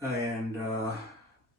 and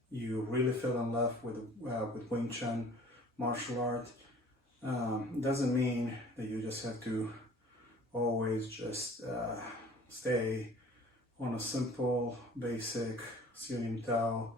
you really fell in love with Wing Chun martial art, doesn't mean that you just have to always just stay on a simple, basic Siu Nim Tao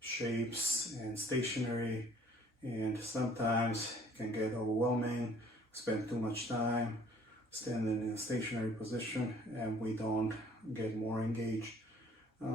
shapes and stationary, and sometimes it can get overwhelming, spend too much time standing in a stationary position and we don't get more engaged. A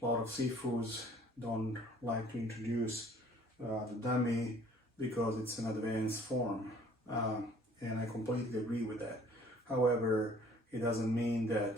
lot of sifus don't like to introduce the dummy because it's an advanced form, and I completely agree with that. However, it doesn't mean that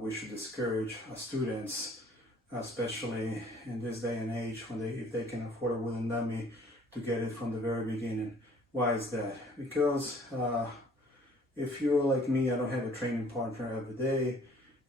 we should discourage our students, especially in this day and age, when if they can afford a wooden dummy, to get it from the very beginning. Why is that? Because if you're like me, I don't have a training partner every day,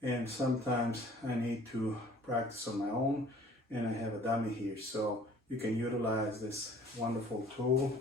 and sometimes I need to practice on my own, and I have a dummy here. So you can utilize this wonderful tool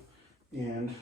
and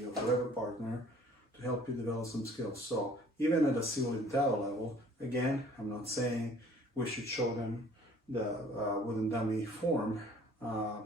your forever partner to help you develop some skills. So even at a Siu Nim Tao level, again, I'm not saying we should show them the wooden dummy form,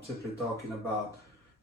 simply talking about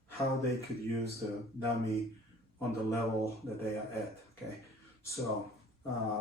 how they could use the dummy on the level that they are at, okay? So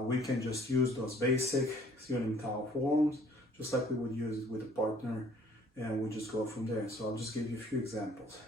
we can just use those basic Siu Nim Tao forms, just like we would use it with a partner, and we just go from there. So I'll just give you a few examples.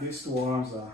These two arms are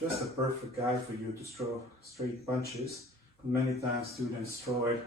just a perfect guide for you to throw straight punches. Many times students throw it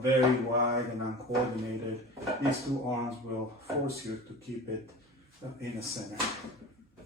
very wide and uncoordinated. These two arms will force you to keep it in the center.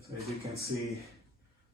So as you can see,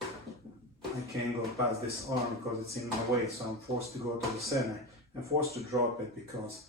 I can't go past this arm because it's in my way, so I'm forced to go to the center. I'm forced to drop it because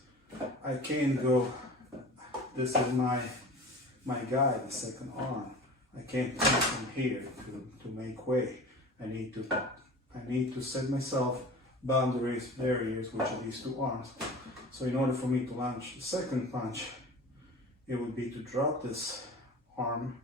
I can't go. This is my guide, the second arm. I can't come from here to make way. I need to set myself boundaries, barriers, which are these two arms. So in order for me to launch the second punch, it would be to drop this arm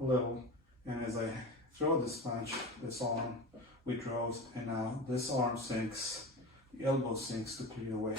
a little, and as I throw this punch, this arm withdraws, and now this arm sinks, the elbow sinks to clear away.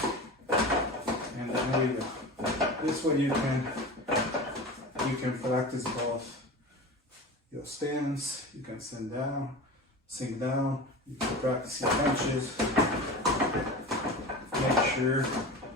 And there you go. This way you can practice both your stance, you can sink down, you can practice your punches, make sure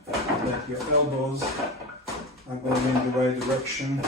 that your elbows are going in the right direction,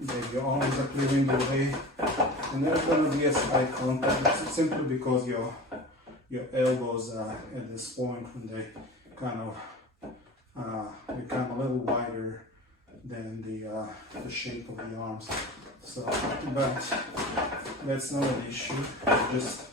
that your arms are clearing the way, and there's going to be a eye contact. It's simply because your elbows are at this point when they kind of become a little wider than the shape of the arms. So, but that's not an issue. Just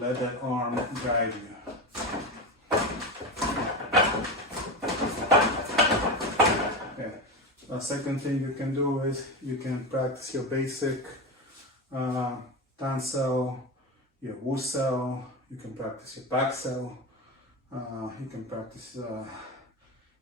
let that arm guide you. Okay. The second thing you can do is you can practice your basic Tan Sao, your Wu Sao. You can practice your Back Sao. You can practice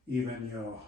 even your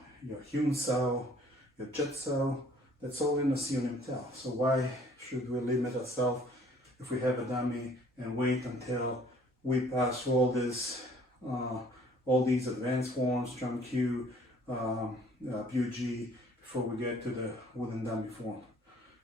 Hyun Sao, your Jet Sao. That's all in the Siu Nim Tao. So why should we limit ourselves if we have a dummy and wait until we pass all these advanced forms, Chun Q, PUG, before we get to the wooden dummy form?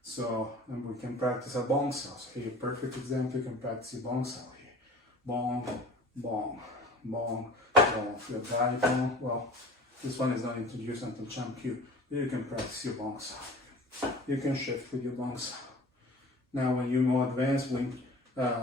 So, and we can practice our bong sao. So here, perfect example, you can practice your bong sao here. Bong, bong, bong, bong. Your guy bong, well, this one is not introduced until Chun Q. Here you can practice your bong sao. You can shift with your bong sao. Now when you're more advanced, when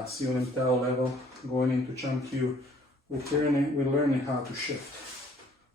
Siu Nim Tao level, going into Chun Q, we're learning how to shift.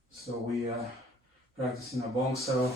So we are practicing a bong sao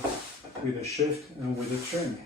with a shift and with a turning.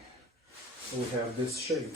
So we have this shape,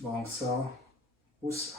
bong sao, wu sao.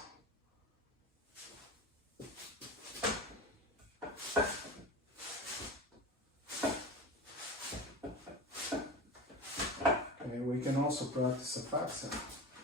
We can also practice a back sao,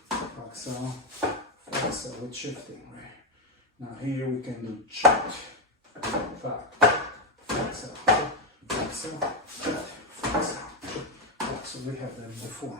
front sao with shifting, right? Now here we can do jet, back sao, front sao, jet, front sao. So we have that before.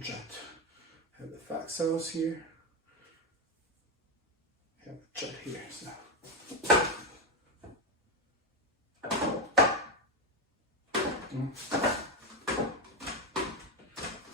Jet. Have the back saos here. like chat here. So.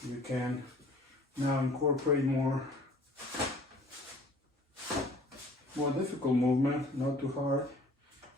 You can now incorporate more difficult movement, not too hard.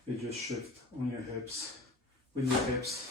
You just shift on your hips, with your hips.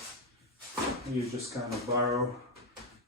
You just kind of borrow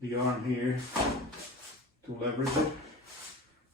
the arm here to leverage it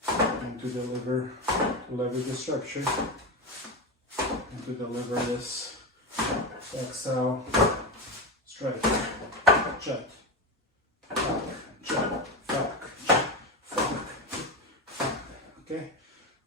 and to leverage the structure and to deliver this exhale stretch, chat, okay.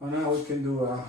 And now we can do a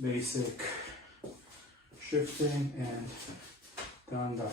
basic shifting and tanda.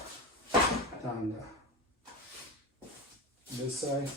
This side,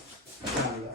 tanda.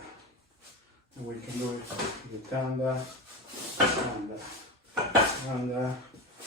And we can do it with tanda, tanda, tanda,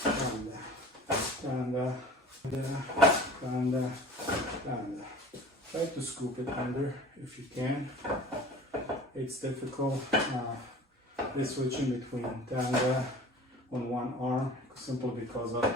tanda, tanda, tanda, tanda. Try to scoop it under if you can. It's difficult. This switching between tanda on one arm simply because of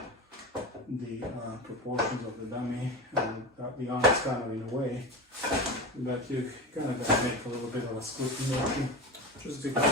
the proportions of the dummy, and the arm is kind of in the way, but you kind of got to make a little bit of a scooping motion just because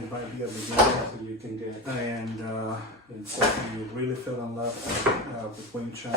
you might be able to do that, so you can get and so you really fell in love with Wing Chun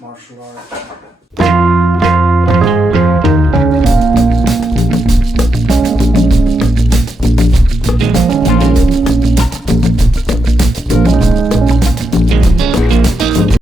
martial art.